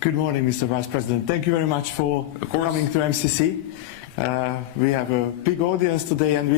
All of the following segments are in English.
Good morning, Mr. Vice President. Thank you very much for coming to MCC. We have a big audience today, and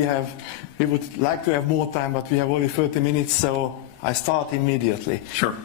we would like to have more time, but we have only 30 minutes, so I start immediately. Sure.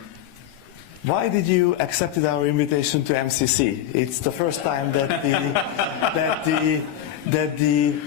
Why did you accept our invitation to MCC? It's the first time that the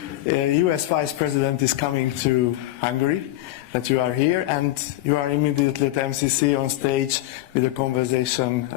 US Vice President is coming to Hungary, that you are here, and you are immediately at MCC on stage with a conversation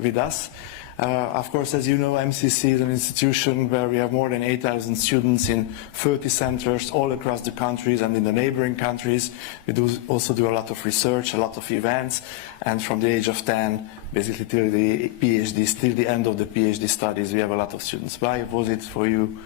with us. Of course, as you know, MCC is an institution where we have more than 8,000 students in 30 centers all across the countries and in the neighboring countries. We also do a lot of research, a lot of events, and from the age of 10, basically till the PhD, till the end of the PhD studies, we have a lot of students. Why was it for you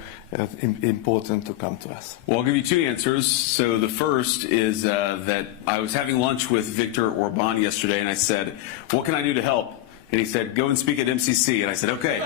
important to come to us? Well, I'll give you two answers. So the first is that I was having lunch with Viktor Orban yesterday, and I said, what can I do to help? And he said, go and speak at MCC. And I said, okay.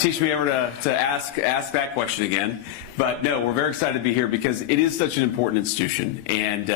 Teach me ever to ask that question again. But no, we're very excited to be here because it is such an important institution. And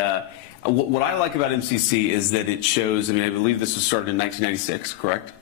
what I like about MCC is that it shows, I believe this was started in 1996, correct?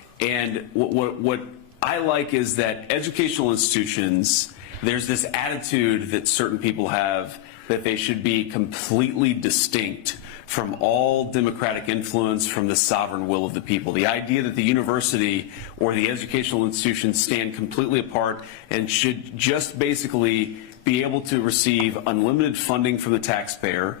And what I like is that educational institutions, there's this attitude that certain people have that they should be completely distinct from all democratic influence, from the sovereign will of the people. The idea that the university or the educational institutions stand completely apart and should just basically be able to receive unlimited funding from the taxpayer,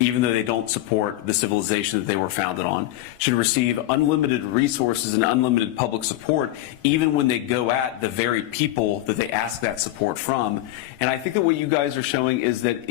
even though they don't support the civilization that they were founded on, should receive unlimited resources and unlimited public support, even when they go at the very people that they ask that support from. And I think that what you guys are showing is that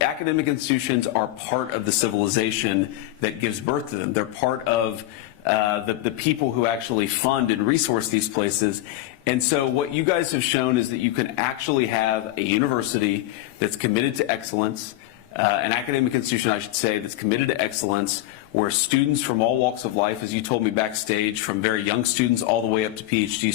academic institutions are part of the civilization that gives birth to them. They're part of the people who actually fund and resource these places. And so what you guys have shown is that you can actually have a university that's committed to excellence, an academic institution, I should say, that's committed to excellence, where students from all walks of life, as you told me backstage, from very young students all the way up to PhD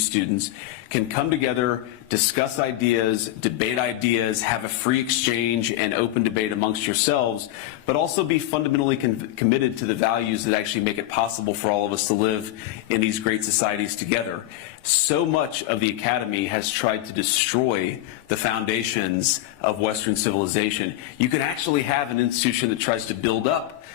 students, can come together, discuss ideas, debate ideas, have a free exchange and open debate amongst yourselves, but also be fundamentally committed to the values that actually make it possible for all of us to live in these great societies together. So much of the academy has tried to destroy the foundations of Western civilization. You can actually have an institution that tries to build up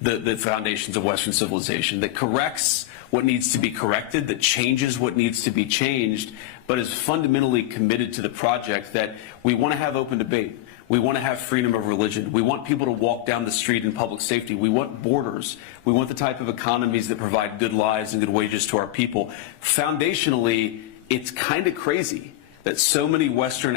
the foundations of Western civilization, that corrects what needs to be corrected, that changes what needs to be changed, but is fundamentally committed to the project that we want to have open debate. We want to have freedom of religion. We want people to walk down the street in public safety. We want borders. We want the type of economies that provide good lives and good wages to our people. Foundationally, it's kind of crazy that so many Western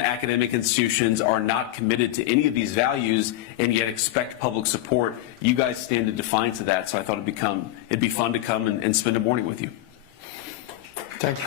academic institutions are not committed to any of these values and yet expect public support. You guys stand in defiance of that, so I thought it'd be fun to come and spend a morning with you. Thank you.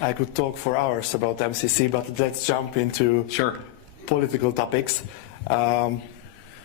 I could talk for hours about MCC, but let's jump into political topics.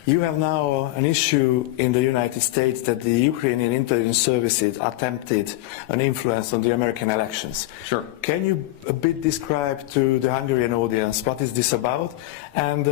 You have now an issue in the United States that the Ukrainian intelligence services attempted an influence on the American elections. Sure. Can you a bit describe to the Hungarian audience what is this about? And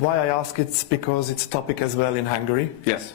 why I ask it's because it's a topic as well in Hungary. Yes.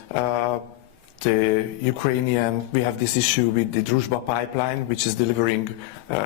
The Ukrainian, we have this issue with the Druzhba pipeline, which is delivering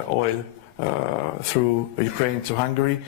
oil through Ukraine to Hungary.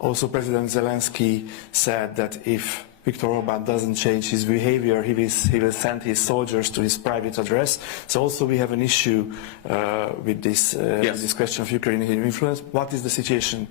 Also, President Zelensky said that if Viktor Orban doesn't change his behavior, he will send his soldiers to his private address. So also we have an issue with this, this question of Ukrainian influence. What is the situation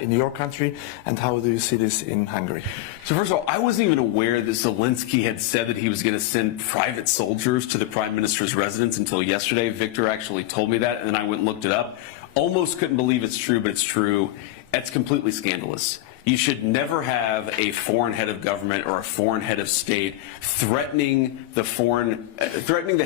in your country, and how do you see this in Hungary? So first of all, I wasn't even aware that Zelensky had said that he was going to send private soldiers to the Prime Minister's residence until yesterday. Victor actually told me that, and then I went and looked it up. Almost couldn't believe it's true, but it's true. It's completely scandalous. You should never have a foreign head of government or a foreign head of state threatening the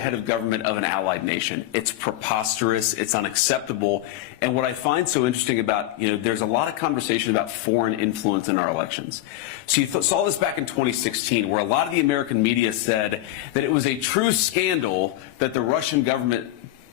head of government of an allied nation. It's preposterous. It's unacceptable. And what I find so interesting about, there's a lot of conversation about foreign influence in our elections. So you saw this back in 2016, where a lot of the American media said that it was a true scandal that the Russian government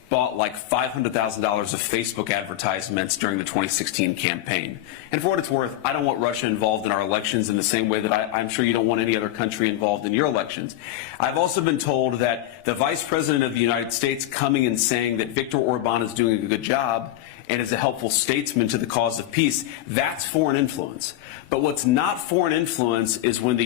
bought like $500,000 of Facebook advertisements during the 2016 campaign. And for what it's worth, I don't want Russia involved in our elections in the same way that I'm sure you don't want any other country involved in your elections. I've also been told that the Vice President of the United States coming and saying that Viktor Orban is doing a good job and is a helpful statesman to the cause of peace, that's foreign influence. But what's not foreign influence is when the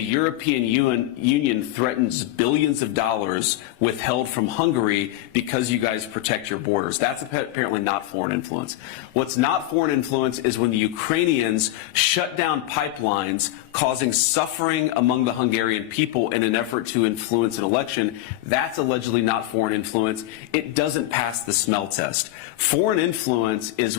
European Union threatens billions of dollars withheld from Hungary because you guys protect your borders. That's apparently not foreign influence. What's not foreign influence is when the Ukrainians shut down pipelines, causing suffering among the Hungarian people in an effort to influence an election. That's allegedly not foreign influence. It doesn't pass the smell test. Foreign influence is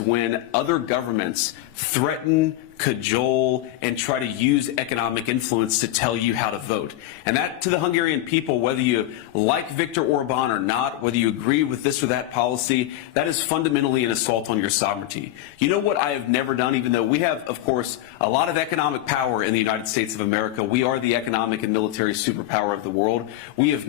when other governments threaten, cajole, and try to use economic influence to tell you how to vote. And that, to the Hungarian people, whether you like Viktor Orban or not, whether you agree with this or that policy, that is fundamentally an assault on your sovereignty. You know what I have never done, even though we have, of course, a lot of economic power in the United States of America. We are the economic and military superpower of the world. We have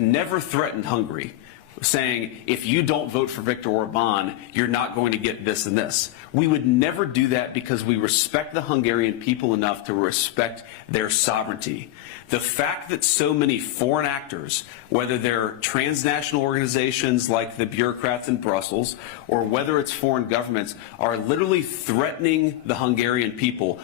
never threatened Hungary, saying, if you don't vote for Viktor Orban, you're not going to get this and this. We would never do that because we respect the Hungarian people enough to respect their sovereignty. The fact that so many foreign actors, whether they're transnational organizations like the bureaucrats in Brussels, or whether it's foreign governments, are literally threatening the Hungarian people,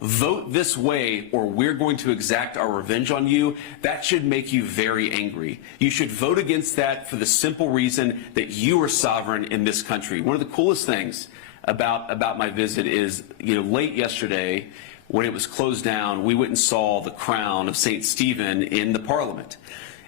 vote this way or we're going to exact our revenge on you, that should make you very angry. You should vote against that for the simple reason that you are sovereign in this country. One of the coolest things about my visit is, late yesterday, when it was closed down, we went and saw the crown of St. Stephen in the Parliament.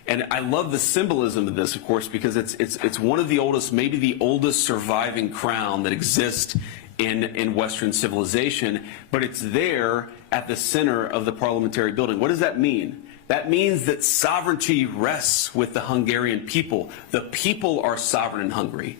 And I love the symbolism of this, of course, because it's one of the oldest, maybe the oldest surviving crown that exists in Western civilization, but it's there at the center of the parliamentary building. What does that mean? That means that sovereignty rests with the Hungarian people. The people are sovereign in Hungary.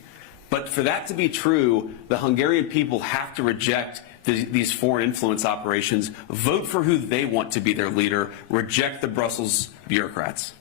But for that to be true, the Hungarian people have to reject these foreign influence operations, vote for who they want to be their leader, reject the Brussels bureaucrats.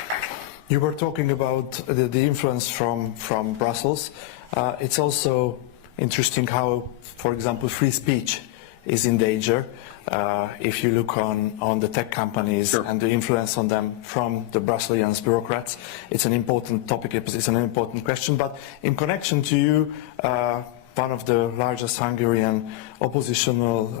You were talking about the influence from Brussels. It's also interesting how, for example, free speech is in danger. If you look on the tech companies Sure. and the influence on them from the Brussels bureaucrats, it's an important topic, it's an important question. But in connection to you, one of the largest Hungarian oppositional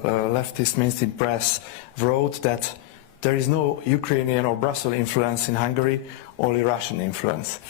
leftist mainstream press wrote that there is no Ukrainian or Brussels influence in Hungary, only Russian influence.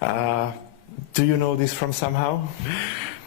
Do you know this from somehow?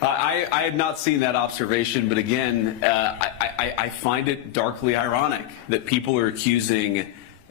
I had not seen that observation, but again, I find it darkly ironic that people are accusing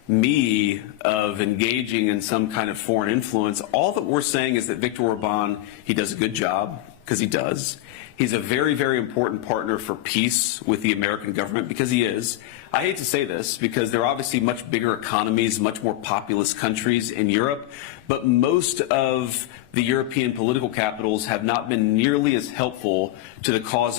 me of engaging in some kind of foreign influence. All that we're saying is that Viktor Orban, he does a good job, because he does. He's a very, very important partner for peace with the American government, because he is. I hate to say this, because there are obviously much bigger economies, much more populous countries in Europe, but most of the European political capitals have not been nearly as helpful to the cause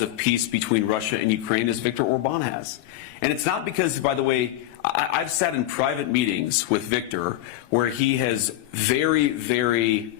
of peace between Russia and Ukraine as Viktor Orban has. And it's not because, by the way, I've sat in private meetings with Viktor where he has very, very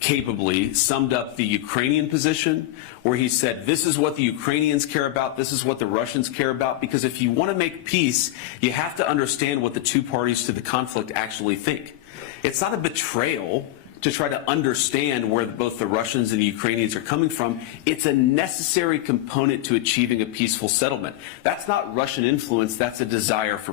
capably summed up the Ukrainian position, where he said, this is what the Ukrainians care about, this is what the Russians care about, because if you want to make peace, you have to understand what the two parties to the conflict actually think. It's not a betrayal to try to understand where both the Russians and the Ukrainians are coming from. It's a necessary component to achieving a peaceful settlement. That's not Russian influence, that's a desire for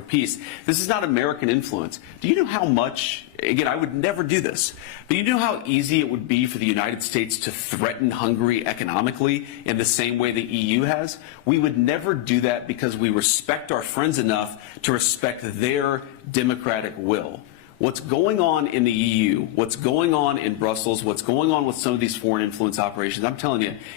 peace. This is not American influence. Do you know how much, again, I would never do this, but you know how easy it would be for the United States to threaten Hungary economically in the same way the EU has? We would never do that because we respect our friends enough to respect their democratic will. What's going on in the EU, what's going on in Brussels, what's going on with some of these foreign influence operations, I'm telling you,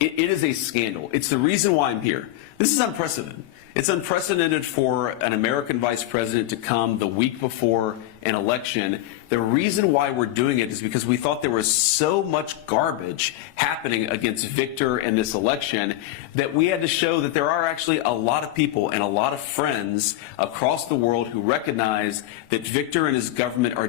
it is a scandal. It's the reason why I'm here. This is unprecedented. It's unprecedented for an American vice president to come the week before an election. The reason why we're doing it is because we thought there was so much garbage happening against Victor in this election that we had to show that there are actually a lot of people and a lot of friends across the world who recognize that Victor and his government are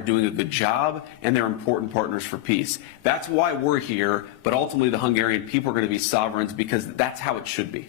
doing a good job and they're important partners for peace. That's why we're here, but ultimately the Hungarian people are going to be sovereigns because that's how it should be.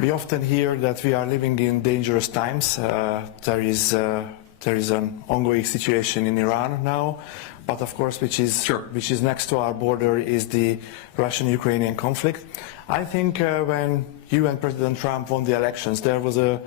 We often hear that we are living in dangerous times. There is an ongoing situation in Iran now, but of course, which is next to our border, is the Russian-Ukrainian conflict. I think when you and President Trump won the elections, there was a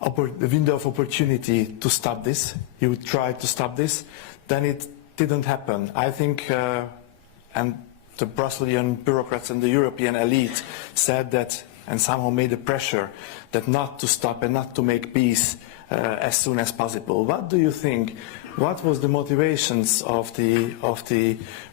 window of opportunity to stop this. You tried to stop this, then it didn't happen. I think, and the Brusselian bureaucrats and the European elite said that, and somehow made the pressure that not to stop and not to make peace as soon as possible. What do you think? What was the motivations of the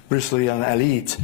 Brusselian elite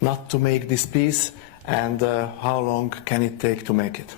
not to make this peace, and how long can it take to make it?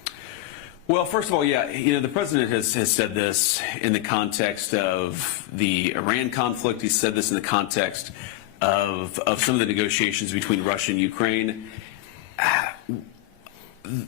Well, first of all, yeah, the president has said this in the context of the Iran conflict. He said this in the context of some of the negotiations between Russia and Ukraine.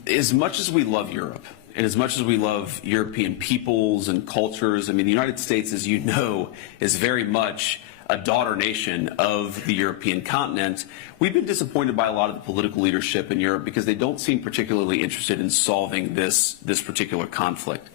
As much as we love Europe, and as much as we love European peoples and cultures, I mean, the United States, as you know, is very much a daughter nation of the European continent. We've been disappointed by a lot of the political leadership in Europe because they don't seem particularly interested in solving this particular conflict.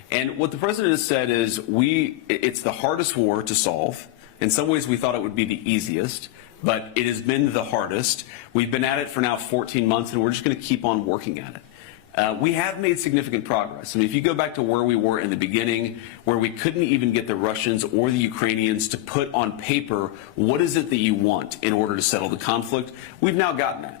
And what the president has said is it's the hardest war to solve. In some ways, we thought it would be the easiest, but it has been the hardest. We've been at it for now 14 months, and we're just going to keep on working at it. We have made significant progress. I mean, if you go back to where we were in the beginning, where we couldn't even get the Russians or the Ukrainians to put on paper what is it that you want in order to settle the conflict, we've now gotten that.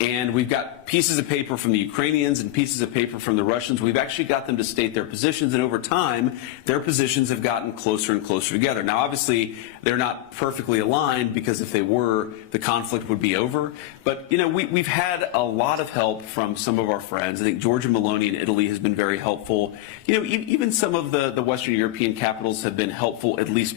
And we've got pieces of paper from the Ukrainians and pieces of paper from the Russians. We've actually got them to state their positions, and over time, their positions have gotten closer and closer together. Now, obviously, they're not perfectly aligned, because if they were, the conflict would be over. But, we've had a lot of help from some of our friends. I think Giorgia Meloni in Italy has been very helpful. Even some of the Western European capitals have been helpful, at least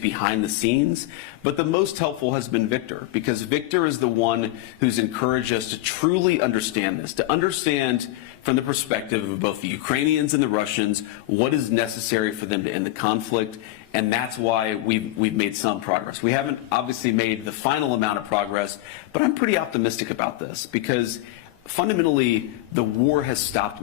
behind the scenes. But the most helpful has been Victor, because Victor is the one who's encouraged us to truly understand this, to understand from the perspective of both the Ukrainians and the Russians what is necessary for them to end the conflict. And that's why we've made some progress. We haven't obviously made the final amount of progress, but I'm pretty optimistic about this, because fundamentally the war has stopped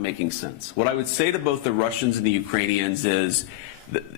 making sense. What I would say to both the Russians and the Ukrainians is,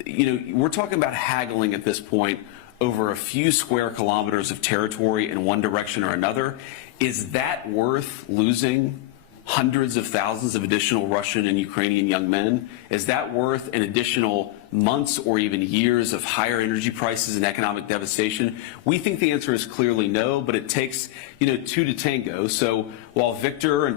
we're talking about haggling at this point over a few square kilometers of territory in one direction or another. Is that worth losing hundreds of thousands of additional Russian and Ukrainian young men? Is that worth an additional months or even years of higher energy prices and economic devastation? We think the answer is clearly no, but it takes, two to tango. So while Victor and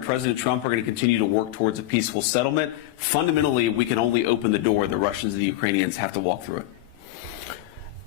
President Trump are going to continue to work towards a peaceful settlement, fundamentally we can only open the door. The Russians and the Ukrainians have to walk through it.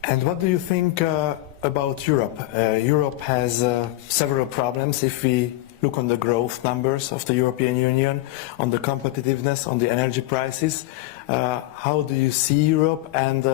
And what do you think about Europe? Europe has several problems if we look on the growth numbers of the European Union, on the competitiveness, on the energy prices. How do you see Europe, and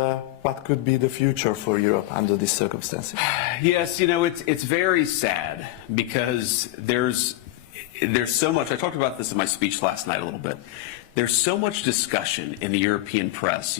what could be the future for Europe under these circumstances? Yes, it's very sad, because there's so much. I talked about this in my speech last night a little bit. There's so much discussion in the European press.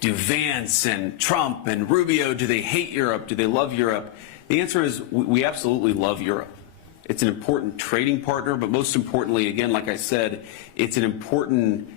Do Vance and Trump and Rubio, do they hate Europe? Do they love Europe? The answer is we absolutely love Europe. It's an important trading partner, but most importantly, again, like I said, it's an important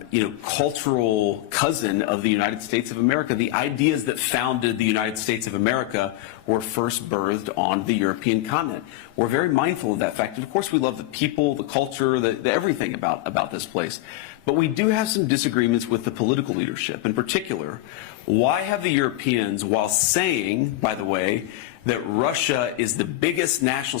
cultural cousin of the United States of America. The ideas that founded the United States of America were first birthed on the European continent. We're very mindful of that fact. And of course, we love the people, the culture, the everything about this place. But we do have some disagreements with the political leadership. In particular, why have the Europeans, while saying, by the way, that Russia is the biggest national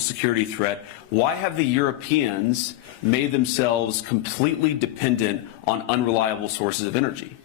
security threat, why have the Europeans made themselves completely dependent on unreliable sources of energy?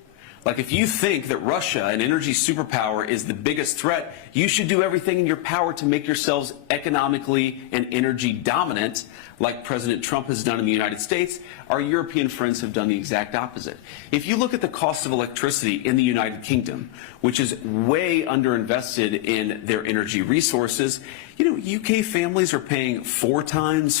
Like, if you think that Russia, an energy superpower, is the biggest threat, you should do everything in your power to make yourselves economically and energy dominant, like President Trump has done in the United States. Our European friends have done the exact opposite. If you look at the cost of electricity in the United Kingdom, which is way underinvested in their energy resources, you know, UK families are paying 4 times,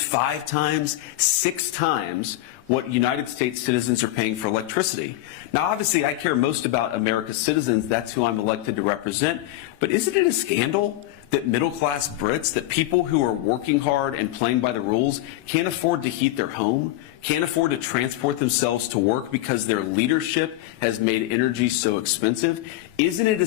5 times, 6 times what United States citizens are paying for electricity. Now, obviously, I care most about America's citizens. That's who I'm elected to represent. But isn't it a scandal that middle-class Brits, that people who are working hard and playing by the rules, can't afford to heat their home, can't afford to transport themselves to work because their leadership has made energy so expensive? Isn't it a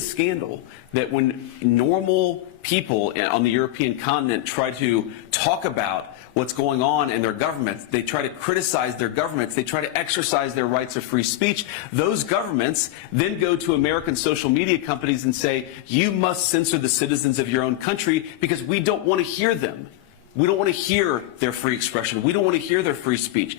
scandal that when normal people on the European continent try to talk about what's going on in their governments, they try to criticize their governments, they try to exercise their rights of free speech, those governments then go to American social media companies and say, you must censor the citizens of your own country because we don't want to hear them. We don't want to hear their free expression. We don't want to hear their free speech.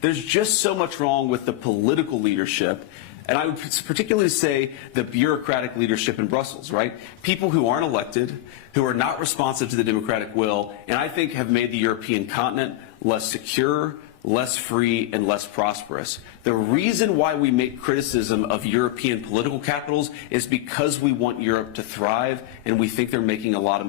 There's just so much wrong with the political leadership. And I would particularly say the bureaucratic leadership in Brussels, right? People who aren't elected, who are not responsive to the democratic will, and I think have made the European continent less secure, less free, and less prosperous. The reason why we make criticism of European political capitals is because we want Europe to thrive, and we think they're making a lot of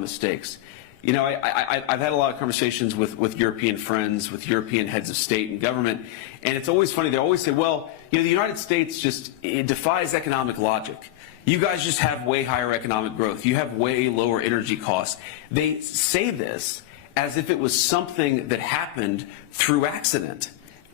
mistakes. You know, I've had a lot of conversations with European friends, with European heads of state and government, and it's always funny. They always say, well, you know, the United States it defies economic logic. You guys just have way higher economic growth. You have way lower energy costs. They say this as if it was something that happened through accident,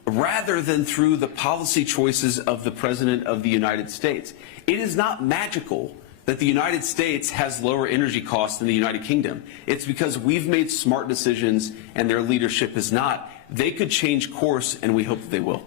rather than through the policy choices of the President of the United States. It is not magical that the United States has lower energy costs than the United Kingdom. It's because we've made smart decisions and their leadership is not. They could change course, and we hope that they will.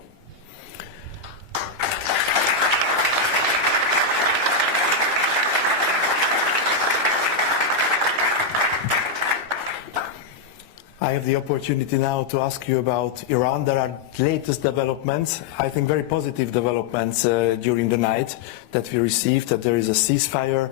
I have the opportunity now to ask you about Iran. There are latest developments, I think very positive developments during the night that we received, that there is a ceasefire.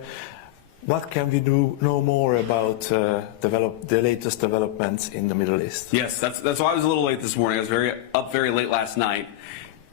What can we know more about the latest developments in the Middle East? Yes, that's why I was a little late this morning. I was up very late last night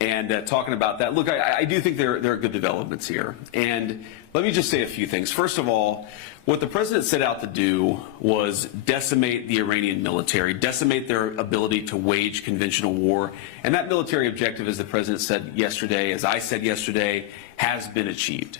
and talking about that. Look, I do think there are good developments here. And let me just say a few things. First of all, what the president set out to do was decimate the Iranian military, decimate their ability to wage conventional war. And that military objective, as the president said yesterday, as I said yesterday, has been achieved.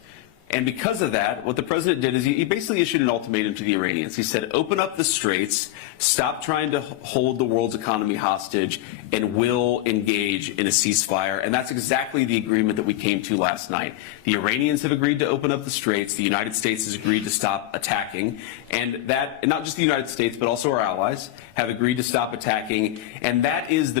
And because of that, what the president did is he basically issued an ultimatum to the Iranians. He said, open up the straits, stop trying to hold the world's economy hostage, and we'll engage in a ceasefire. And that's exactly the agreement that we came to last night. The Iranians have agreed to open up the straits. The United States has agreed to stop attacking. And that, not just the United States, but also our allies, have agreed to stop attacking. And that is the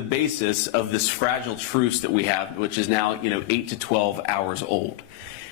basis of this fragile truce that we have, which is now, 8 to 12 hours old.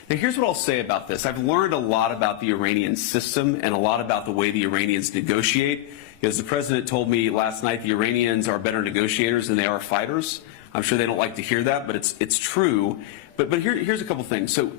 Now, here's what I'll say about this. I've learned a lot about the Iranian system and a lot about the way the Iranians negotiate. As the president told me last night, the Iranians are better negotiators than they are fighters. I'm sure they don't like to hear that, but it's true. But here's a couple things. So,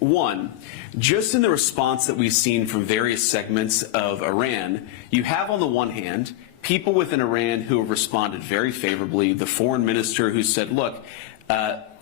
one, just in the response that we've seen from various segments of Iran, you have on the one hand people within Iran who have responded very favorably. The foreign minister who said, look,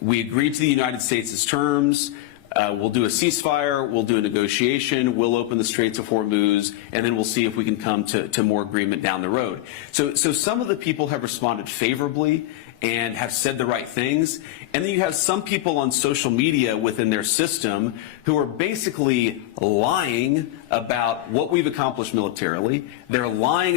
we agreed to the United States' terms. We'll do a ceasefire, we'll do a negotiation, we'll open the Straits of Hormuz, and then we'll see if we can come to more agreement down the road. So some of the people have responded favorably and have said the right things. And then you have some people on social media within their system who are basically lying about what we've accomplished militarily. They're lying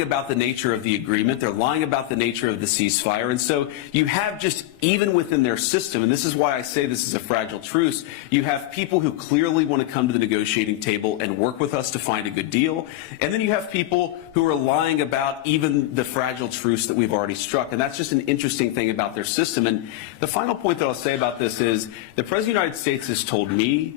about the nature of the agreement. They're lying about the nature of the ceasefire. And so you have just, even within their system, and this is why I say this is a fragile truce, you have people who clearly want to come to the negotiating table and work with us to find a good deal. And then you have people who are lying about even the fragile truce that we've already struck. And that's just an interesting thing about their system. And the final point that I'll say about this is the President of the United States has told me,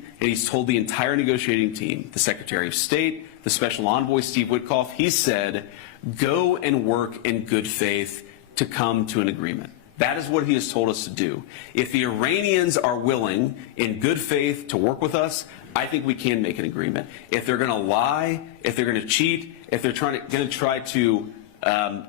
and he's told the entire negotiating team, the Secretary of State, the Special Envoy, Steve Witkoff, he said, go and work in good faith to come to an agreement. That is what he has told us to do. If the Iranians are willing, in good faith, to work with us, I think we can make an agreement. If they're going to lie, if they're going to cheat, if they're going to try to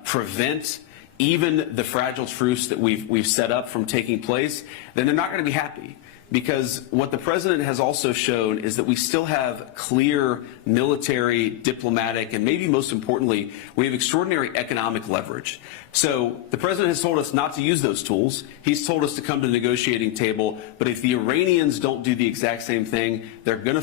prevent even the fragile truce that we've set up from taking place, then they're not going to be happy. Because what the president has also shown is that we still have clear military, diplomatic, and maybe most importantly, we have extraordinary economic leverage. So the president has told us not to use those tools. He's told us to come to the negotiating table. But if the Iranians don't do the exact same thing, they're going to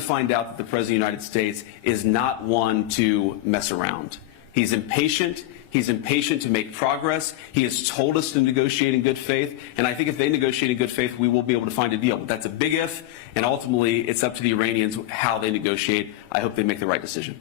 find out that the president of the United States is not one to mess around. He's impatient. He's impatient to make progress. He has told us to negotiate in good faith, and I think if they negotiate in good faith, we will be able to find a deal. But that's a big if, and ultimately it's up to the Iranians how they negotiate. I hope they make the right decision.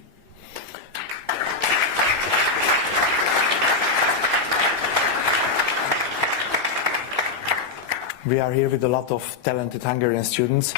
We are here with a lot of talented Hungarian students.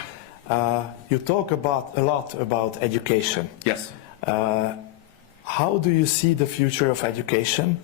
You talk a lot about education. Yes. How do you see the future of education?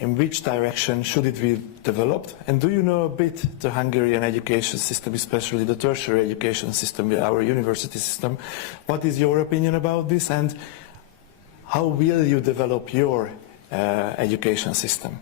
In which direction should it be developed? And do you know a bit the Hungarian education system, especially the tertiary education system, our university system? What is your opinion about this, and how will you develop your education system?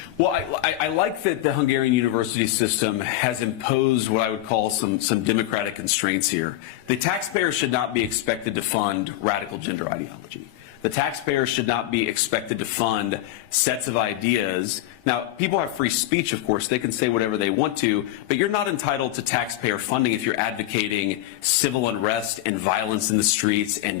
Well, I like that the Hungarian university system has imposed what I would call some democratic constraints here. The taxpayer should not be expected to fund radical gender ideology. The taxpayer should not be expected to fund sets of ideas. Now, people have free speech, of course. They can say whatever they want to, but you're not entitled to taxpayer funding if you're advocating civil unrest and violence in the streets and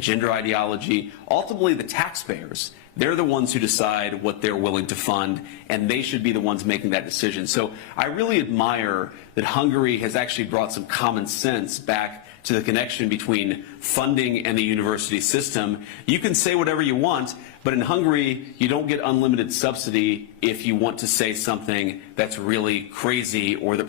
gender ideology. Ultimately, the taxpayers, they're the ones who decide what they're willing to fund, and they should be the ones making that decision. So I really admire that Hungary has actually brought some common sense back to the connection between funding and the university system. You can say whatever you want, but in Hungary, you don't get unlimited subsidy if you want to say something that's really crazy or that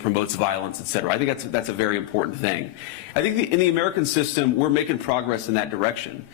promotes violence, etc. I think that's a very important thing. I think in the American system, we're making progress in that direction.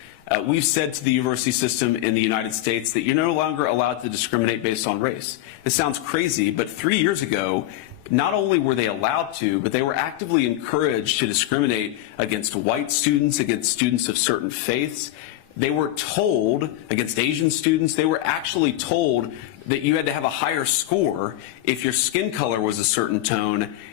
We've said to the university system in the United States that you're no longer allowed to discriminate based on race. This sounds crazy, but 3 years ago, not only were they allowed to, but they were actively encouraged to discriminate against white students, against students of certain faiths. They were told, against Asian students, they were actually told that you had to have a higher score if your skin color was a certain tone,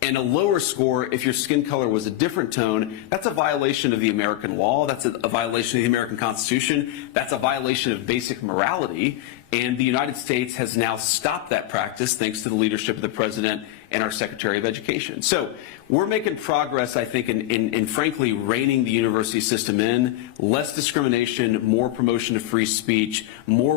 and a lower score if your skin color was a different tone. That's a violation of the American law. That's a violation of the American Constitution. That's a violation of basic morality. And the United States has now stopped that practice thanks to the leadership of the President and our Secretary of Education. So we're making progress, I think, in frankly reining the university system in. Less discrimination, more promotion of free speech, more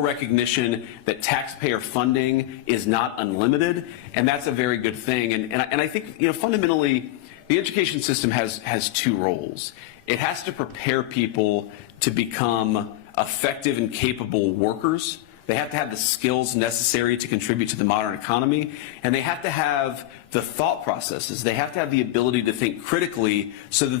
recognition that taxpayer funding is not unlimited, and that's a very good thing. And I think, you know, fundamentally, the education system has two roles. It has to prepare people to become effective and capable workers. They have to have the skills necessary to contribute to the modern economy, and they have to have the thought processes. They have to have the ability to think critically so that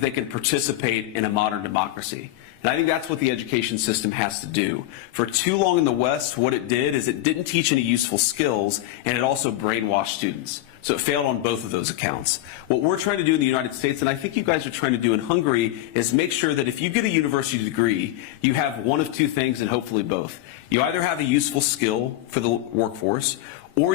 they can participate in a modern democracy. And I think that's what the education system has to do. For too long in the West, what it did is it didn't teach any useful skills, and it also brainwashed students. So it failed on both of those accounts. What we're trying to do in the United States, and I think you guys are trying to do in Hungary, is make sure that if you get a university degree, you have one of two things, and hopefully both. You either have a useful skill for the workforce, or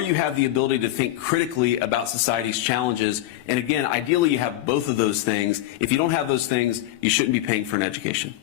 you have the ability to think critically about society's challenges. And again, ideally you have both of those things. If you don't have those things, you shouldn't be paying for an education.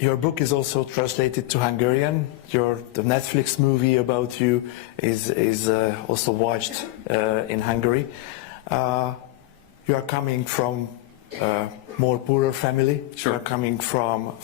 Your book is also translated to Hungarian. The Netflix movie about you is also watched in Hungary. You are coming from a more poorer family. Sure. You are coming from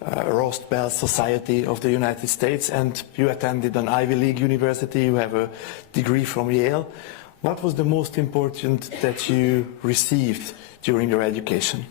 Rust Belt society of the United States, and you attended an Ivy League university. You have a degree from Yale. What was the most important that you received during your education?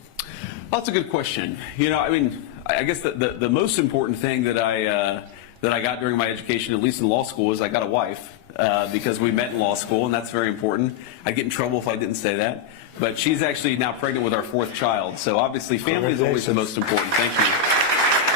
Well, that's a good question. You know, I mean, I guess the most important thing that I got during my education, at least in law school, is I got a wife. because we met in law school, and that's very important. I'd get in trouble if I didn't say that. But she's actually now pregnant with our 4th child, so obviously family is always the most important. Thank you.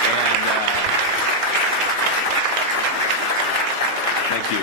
And, thank you.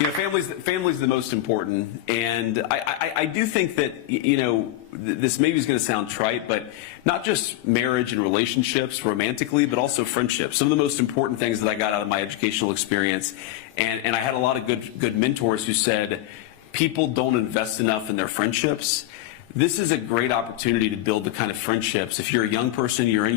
You know, family's the most important, and I do think that, you know, this maybe is going to sound trite, but not just marriage and relationships romantically, but also friendships. Some of the most important things that I got out of my educational experience, and I had a lot of good mentors who said, people don't invest enough in their friendships. This is a great opportunity to build the kind of friendships, if you're a young person, you're in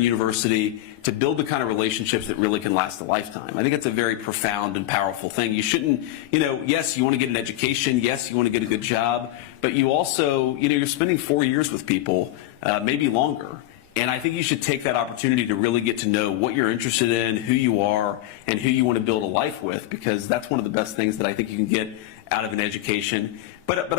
university, to build the kind of relationships that really can last a lifetime. I think it's a very profound and powerful thing. You shouldn't, you know, yes, you want to get an education, yes, you want to get a good job, but you also, you know, you're spending 4 years with people, maybe longer. And I think you should take that opportunity to really get to know what you're interested in, who you are, and who you want to build a life with, because that's one of the best things that I think you can get out of an education. But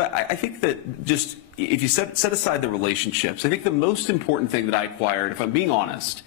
I think that just, if you set aside the relationships, I think the most important thing that I acquired, if I'm being honest,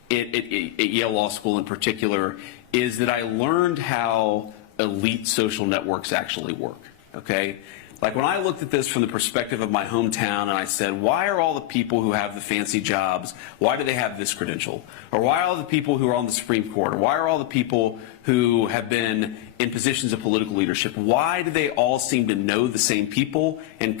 at Yale Law School in particular, is that I learned how elite social networks actually work, okay? Like when I looked at this from the perspective of my hometown and I said, why are all the people who have the fancy jobs, why do they have this credential? Or why are all the people who are on the Supreme Court? Or why are all the people who have been in positions of political leadership, why do they all seem to know the same people and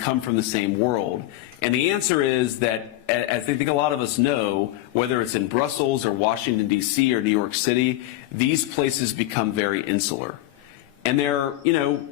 come from the same world? And the answer is that, as I think a lot of us know, whether it's in Brussels or Washington, D.C. or New York City, these places become very insular. And they're, you know,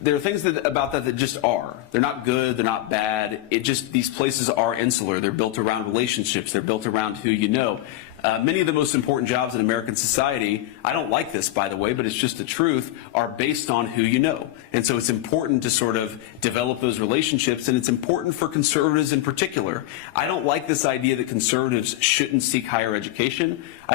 there are things about that just are. They're not good, they're not bad. It just, these places are insular. They're built around relationships. They're built around who you know. Many of the most important jobs in American society, I don't like this, by the way, but it's just the truth, are based on who you know. And so it's important to sort of develop those relationships, and it's important for conservatives in particular. I don't like this idea that conservatives shouldn't seek higher education. I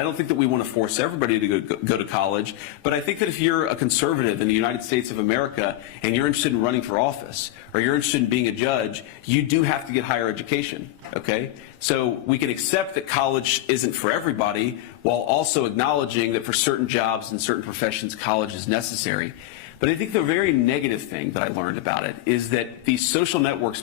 don't think that we want to force everybody to go to college, but I think that if you're a conservative in the United States of America and you're interested in running for office, or you're interested in being a judge, you do have to get higher education, okay? So we can accept that college isn't for everybody while also acknowledging that for certain jobs and certain professions, college is necessary. But I think the very negative thing that I learned about it is that these social networks,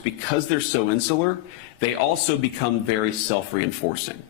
because they're so insular, they also become very self-reinforcing.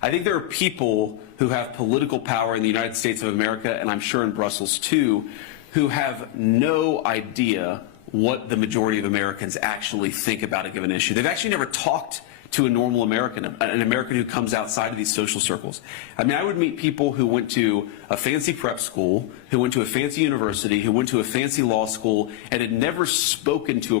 I think there are people who have political power in the United States of America, and I'm sure in Brussels too, who have no idea what the majority of Americans actually think about a given issue. They've actually never talked to a normal American, an American who comes outside of these social circles. I mean, I would meet people who went to a fancy prep school, who went to a fancy university, who went to a fancy law school, and had never spoken to a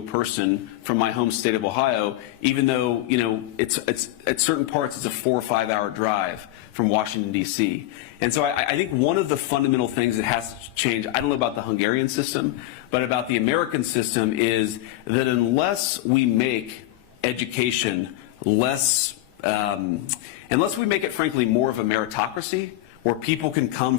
person from my home state of Ohio, even though, you know, it's at certain parts it's a 4 or 5 hour drive from Washington, D.C. And so I think one of the fundamental things that has to change, I don't know about the Hungarian system, but about the American system, is that unless we make education less, unless we make it, frankly, more of a meritocracy, where people can come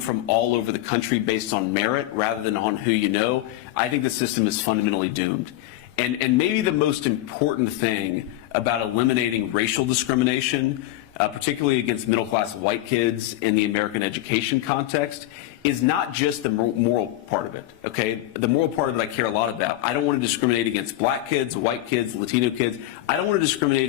from all over the country based on merit rather than on who you know, I think the system is fundamentally doomed. And maybe the most important thing about eliminating racial discrimination, particularly against middle-class white kids in the American education context, is not just the moral part of it, okay? The moral part of it I care a lot about. I don't want to discriminate against black kids, white kids, Latino kids. I don't want to discriminate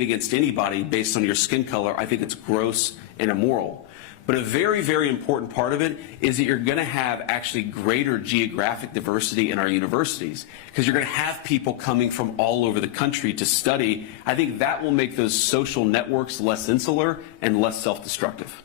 against anybody based on your skin color. I think it's gross and immoral. But a very, very important part of it is that you're going to have actually greater geographic diversity in our universities, because you're going to have people coming from all over the country to study. I think that will make those social networks less insular and less self-destructive.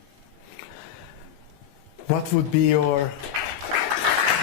What would be your...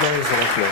There is a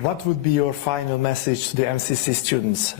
What would be your final message to the MCC students?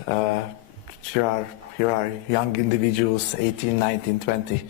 Here are young individuals, 18, 19, 20.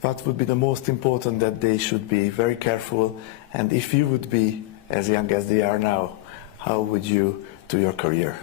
What would be the most important that they should be very careful? And if you would be as young as they are now, how would you do your career?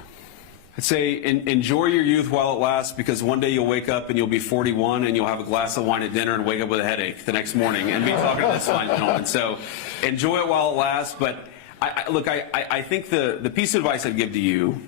I'd say enjoy your youth while it lasts, because one day you'll wake up and you'll be 41 and you'll have a glass of wine at dinner and wake up with a headache the next morning and be talking to this fine gentleman. So enjoy it while it lasts. But I think the piece of advice I'd give to you,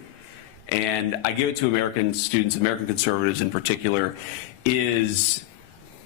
and I give it to American students, American conservatives in particular, is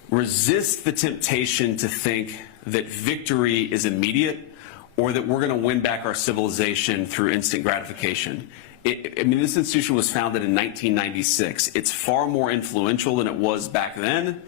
resist the temptation to think that victory is immediate or that we're going to win back our civilization through instant gratification. I mean, this institution was founded in 1996. It's far more influential than it was back then,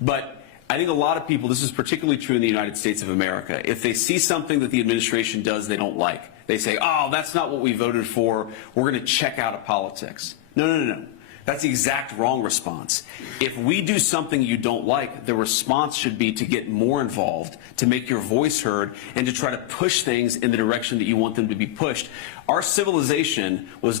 but I think a lot of people, this is particularly true in the United States of America, if they see something that the administration does they don't like, they say, oh, that's not what we voted for, we're going to check out of politics. No. That's the exact wrong response. If we do something you don't like, the response should be to get more involved, to make your voice heard, and to try to push things in the direction that you want them to be pushed. Our civilization was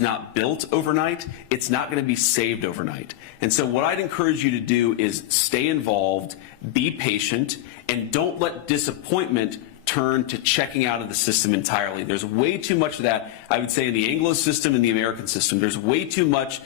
not built overnight. It's not going to be saved overnight. And so what I'd encourage you to do is stay involved, be patient, and don't let disappointment turn to checking out of the system entirely. There's way too much of that, I would say, in the Anglo system and the American system. There's way too much,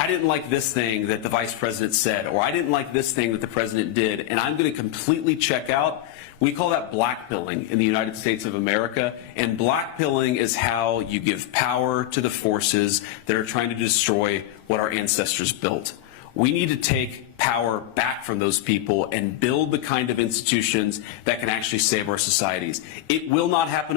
I didn't like this thing that the vice president said, or I didn't like this thing that the president did, and I'm going to completely check out. We call that blackpilling in the United States of America, and blackpilling is how you give power to the forces that are trying to destroy what our ancestors built. We need to take power back from those people and build the kind of institutions that can actually save our societies. It will not happen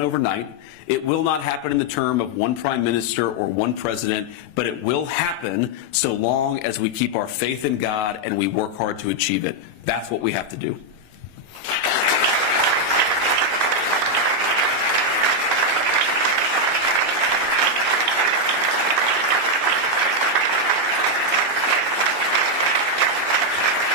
overnight. It will not happen in the term of one prime minister or one president, but it will happen so long as we keep our faith in God and we work hard to achieve it. That's what we have to do.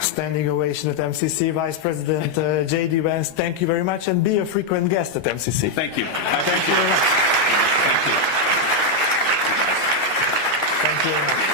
Standing ovation at MCC. Vice President J.D. Vance, thank you very much, and be a frequent guest at MCC. Thank you. Thank you very much. Thank you very much.